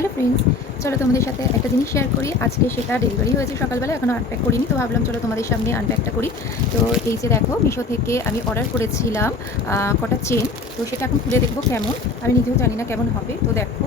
Hello friends, চলো তোমাদের সাথে একটা জিনিস শেয়ার করি। আজকে সেটা ডেলিভারি হয়েছে সকালবেলা, এখনও আনপ্যাক করিনি, তো ভাবলাম চলো তোমাদের সামনে আনপ্যাকটা করি। তো এই যে দেখো, মিশো থেকে আমি অর্ডার করেছিলাম কটা চেন। তো সেটা এখন খুলে দেখবো কেমন, আমি নিজেও জানি না কেমন হবে। তো দেখো,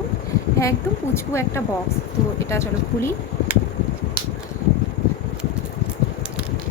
হ্যাঁ একদম পুচকু একটা বক্স। তো এটা চলো খুলি।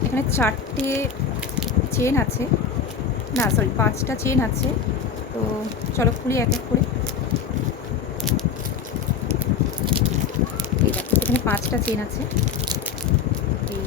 এখানে 4টে চেন আছে, না সরি 5টা চেন আছে। তো চলো খুলি এক এক করে। এই দেখো, এখানে 5টা চেন আছে। এই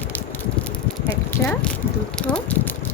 একটা, দুটো,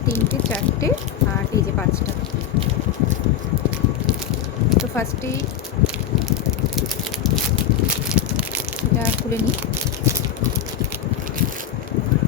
তিনটে, চারটে, আর এই যে 5টা। তো ফার্স্টেই এটা খুলে নিই।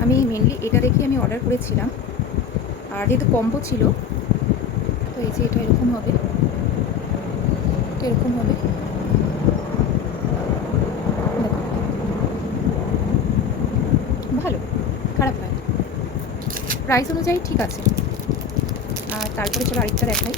আমি মেনলি এটা দেখে আমি অর্ডার করেছিলাম, আর যেহেতু কম্বো ছিল, তো এই যে এটা এরকম হবে, এটা এরকম হবে। দেখো, ভালো, খারাপ নয়, প্রাইস অনুযায়ী ঠিক আছে। আর তারপরে চলো আরেকটা দেখাই।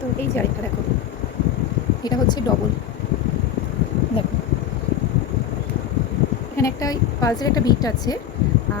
তো এই যে আরেকটা দেখো, এটা হচ্ছে ডবল। দেখো, এখানে একটা পালসের একটা বিট আছে,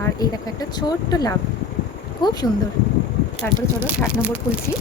আর এই দেখো একটা ছোট্ট লাভ, খুব সুন্দর। তারপরে চলো 8 নম্বর খুলছি।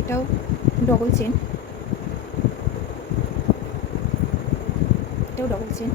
এটাও ডবল চেন, এটাও ডবল চেন।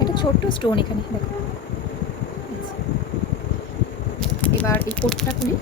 একটা ছোট্ট স্টোন এখানে দেখো। এবার এই কোটটা খুলি।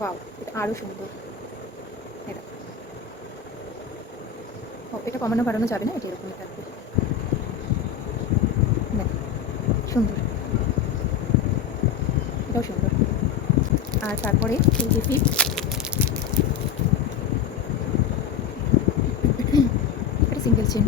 বাও, এটা আরও সুন্দর। এটা এটা কমানো বাড়ানো যাবে না, এটা এরকমই থাকবে। দেখো, সুন্দর, এটাও সুন্দর। আর তারপরে এই যে ফিফ, এটা সিঙ্গেল চেন,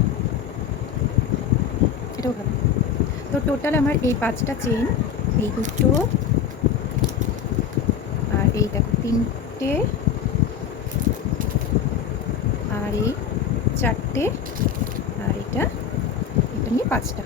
এটাও ভালো। তো টোটাল আমার এই 5টা চেন, এই দুটো, আর এই দেখো 3টে, আর এই 4টে, আর এটা নিয়ে 5টা।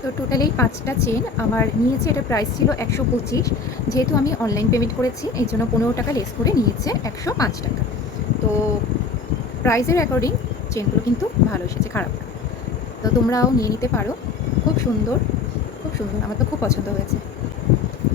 তো টোটাল এই 5টা চেন আমার নিয়েছে, এটা প্রাইস ছিল 125। যেহেতু আমি অনলাইন পেমেন্ট করেছি, এই জন্য 15 টাকা লেস করে নিয়েছে 105 টাকা। তো প্রাইসের অ্যাকর্ডিং চেনগুলো কিন্তু ভালো এসেছে, খারাপ না। তো তোমরাও নিয়ে নিতে পারো, খুব সুন্দর, খুব সুন্দর, আমার তো খুব পছন্দ হয়েছে।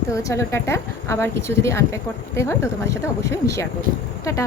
তো চলো টাটা, আবার কিছু যদি আনপ্যাক করতে হয় তো তোমাদের সাথে অবশ্যই আমি শেয়ার করবো। টাটা।